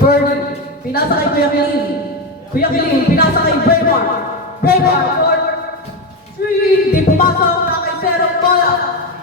Birdie, pinasa kay Kuya Kiling. Kuya Kiling, pinasa kay Braymar. Braymar, for 3, di pumasok na kay Serong Bola.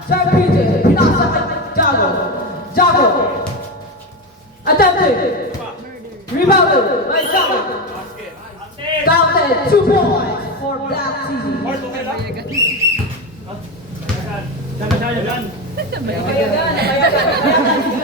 Sir PJ, pinasa kay Jago. Jago, attempted. Rebounded by Jago. Counted 2 points for Black Team.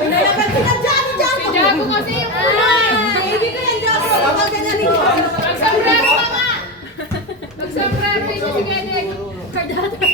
Pinayagan kita dyan, dyan! Si Jago kasi yung kulay. Hindi ko yan, Jago. Kapag ganyan rin. Mag-sombrero pa nga. Mag-sombrero yun si Genek. Kardata.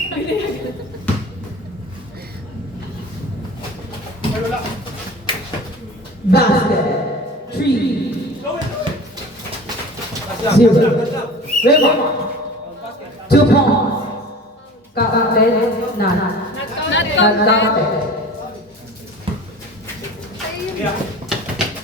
Basket, 3, 0. Raymond, 2 points. Counted, none. Not Counted.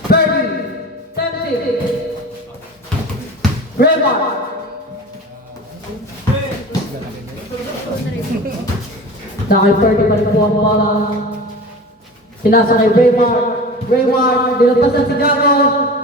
Birdie, tempted. Raymond. Dahil Birdie pa rin po ang bola. Pinasa kay Raymond. Raymond, dinagpasan si Jago.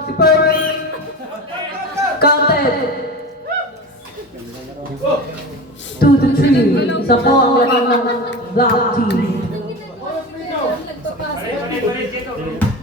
Si Birdie. Counted. 2-3. Isa po ang laman ng Black Team.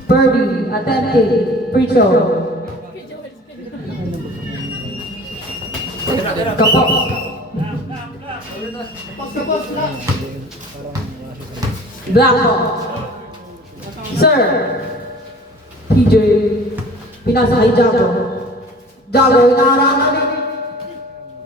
Birdie, attempted. Free throw. Kapok. Black ball. Sir, PJ, pinasa kay Jago. Jago, inaarakan ni.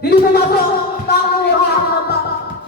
Hindi pumasok. Tao yung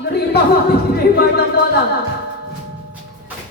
naribaw ni Neymar ng bola.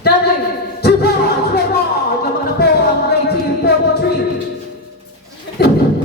Dudley, 2 points, Raymond. Lamang na po ang Ray Team, 4-3.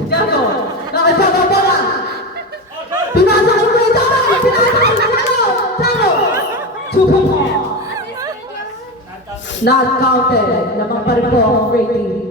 Jago, nakasama ang bola. Pinasa kay Ray Jago. Pinasa kay Jago. Jago, 2 points. Not counted. Lamang pa rin po ang Ray Team.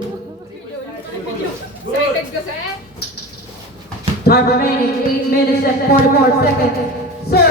Excited kasi. Time remaining, 8 minutes and 44 seconds. Sir,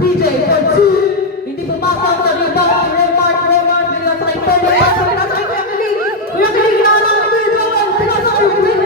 PJ for 2. Hindi pumasok na rebound si Raymond. Raymond, pinasa kay Birdie. Pinasa kay Kuya Kiling. Kuya Kiling, inaarang kay Raymond. Pinasa kay Birdie.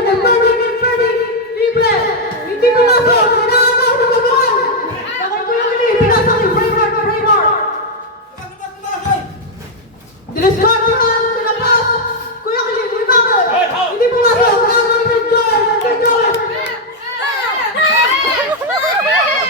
Libre. Hindi pumasok. Inaarang sa babahan. Kay Kuya Kiling, pinasa kay Raymond. Diniscard niya. Sinapas. Kuya Kiling, rebound. Hindi pumasok. Inaarang kay Joel. Kay Joel.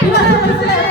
Pinasa kay Seth.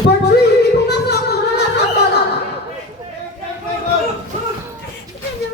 For 3, hindi pumasok. Wala sa bola.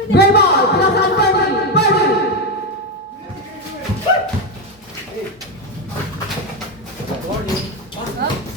Gray ball. Pinasa kay Birdie. Birdie.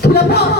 Kinapos.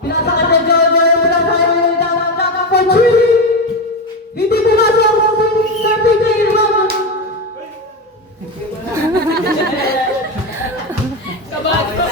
Pinasa kay Joel. Pinasa kay Jago. For 3. Hindi pumasok. Sir PJ, rebound. Kabado.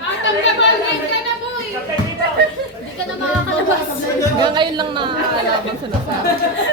Atang na ball ka na, boy. Hindi ka na makakalabas. Hanggang ngayon lang nakakalaban sa nasa.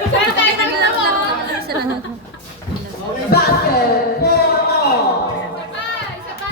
Kaya tayo nang lawa. Basket. 4-all. Isa pa.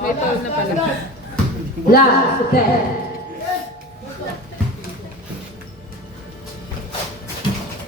May foul na pala. Last 10.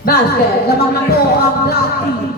Basket. Lamang na po ang Black Team.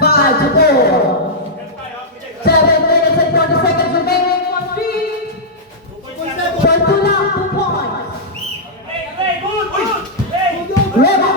5-4. 7 minutes and 40 seconds remaining on 3. For 2 lang, 2 points. Reba.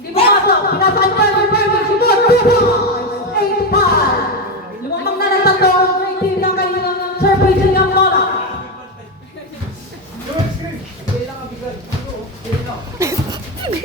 Di pumasok. Pinasa kay Birdie. Sumot. 2 points. 8-5. Lumamang na ng tatlo. May team lang kay Sir PJ ang bola.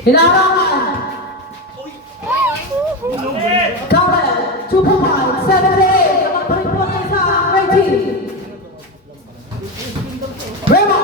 Hinarangan. Counted. 2 points. 7-8. Lamang pa rin po kayo sa Ray Team. Reba.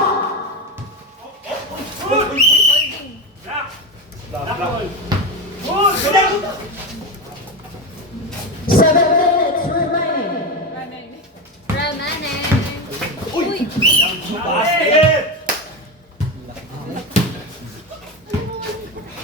Seven minutes remaining.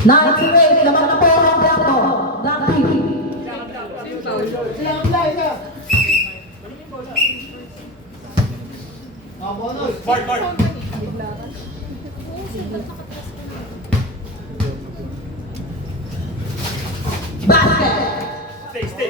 Nine to 8. Lamang na po ang Black Team. Basket. Stay.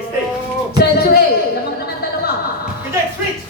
10 to 8. Lamang na ng dalawa. Good, switch!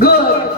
Good.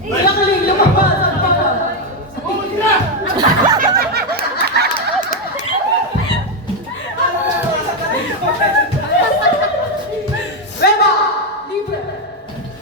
Jacqueline, lumabas ang bola. Reba, libre.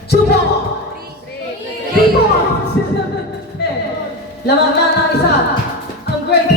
2 points. 3 points. Lamang na ng isa. Ang great.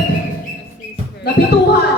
Napituhan.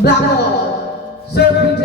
Black ball. Serve PJ.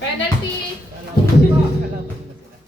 Penalty.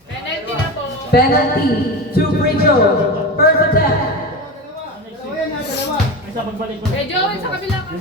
Penalty na po. Penalty to free throw. First attempt. Eh, Joel, sa kabila ka.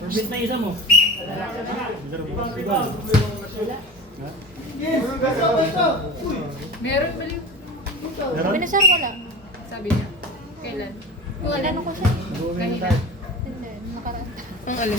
Perfect na isa mo. Meron baliw. Binasar wala. Sabi niya. Kailan? Wala na ko siya. Kanina. Hindi, nakaraan. Ang alin.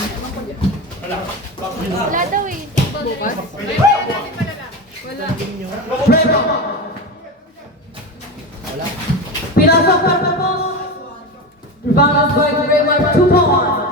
Wala daw eh. Bukas? May wala natin malala. Wala. Reba. Pinasok pa na po. Rebound by Reba. 2 points.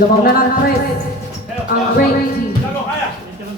Lamang na ng 3. Ang great team. Lago, kaya!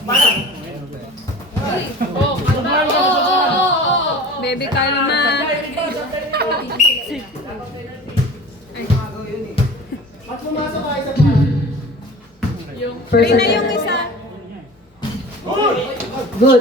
Mana! Oh, Baby, kalma. yung First na attempt. yung isa. Good.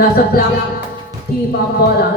Nasa black team ang bola.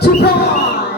2 points.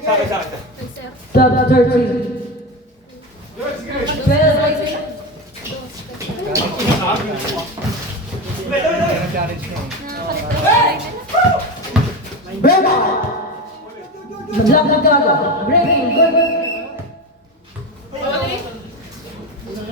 Sakit. Sub 13. 12, I think. Reba. Black na gago. Breaking. Good. Okay.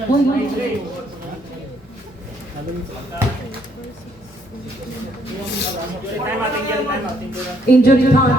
Uy. Time out. Injury time.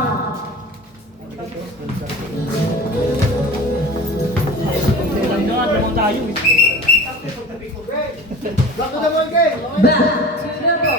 Back to Nervo.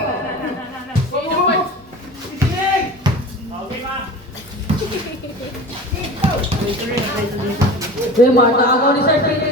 Remark, nakagaw ni Sir PJ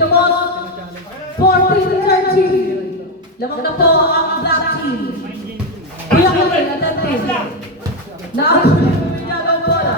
Dumos. 14-13. Lamang na po ang black team. Kuya Kuya, attentive. Nakagaw ni Pinyagaw bola.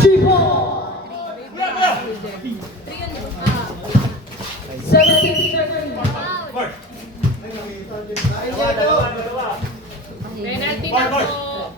Chipo. 17-13. Penalty na po.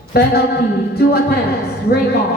Penalty, 2 attempts, Raymond.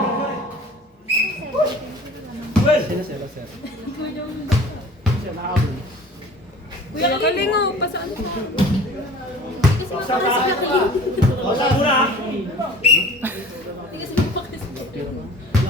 Kuya Kalingo, pasaan mo?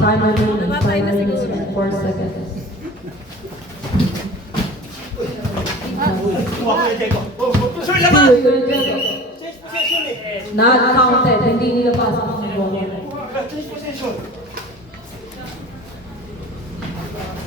Time remaining, 4 seconds. Not counted, hindi nilabas ang bola.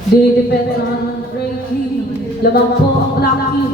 Dinidepensahan ng Ray team. Lamang po ang black team.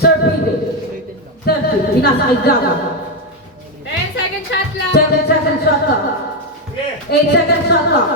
Sir Peter. 10, pinasakay Gaga. 10 second shot lang. 7 second shot clock. 8 second shot clock.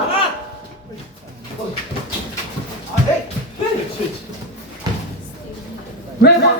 Reba.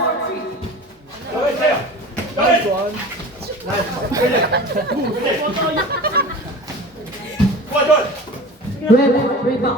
Reba.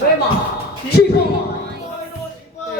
Reba. Chico.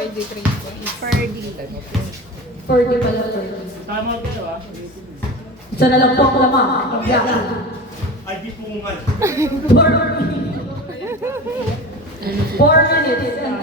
33 points. Ferdy pala, Ferdy. Isa na lang po ang lamang. Ang black team. Ay, di po nga minutes and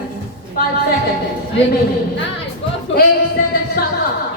5 seconds remaining. Nice, go. 8 seconds shot clock.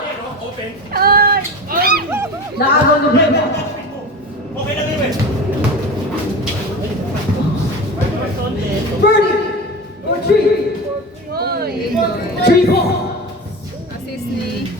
Ay! Nakagaw ni Braymore. Okay na rin, Birdie for 3. Oy! 3 points. Assist ni...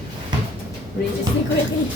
Assist ni Kuya Kim.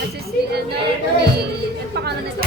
Assist ni ano? Ni... At pakano nito?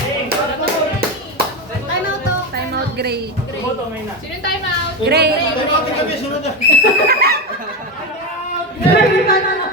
Time out to. Time out, Gray. Boto, may na. Sino yung time out? Gray! Gray, time out.